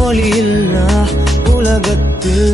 ஒளியில்லா உலகத்தில்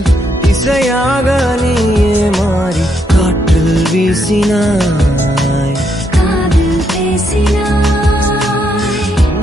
இசையாக நீயே மாறி காற்றில் வீசினாய், காதில் பேசினாய்.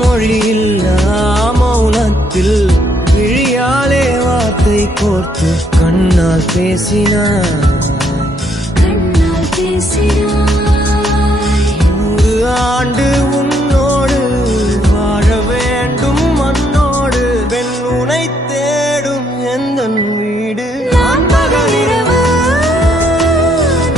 மொழியில்லா மௌனத்தில் விழியாலே வார்த்தை கோர்த்து கண்ணால் பேசினாய், கண்ணால் பேசினாய். 100 ஆண்டு உன்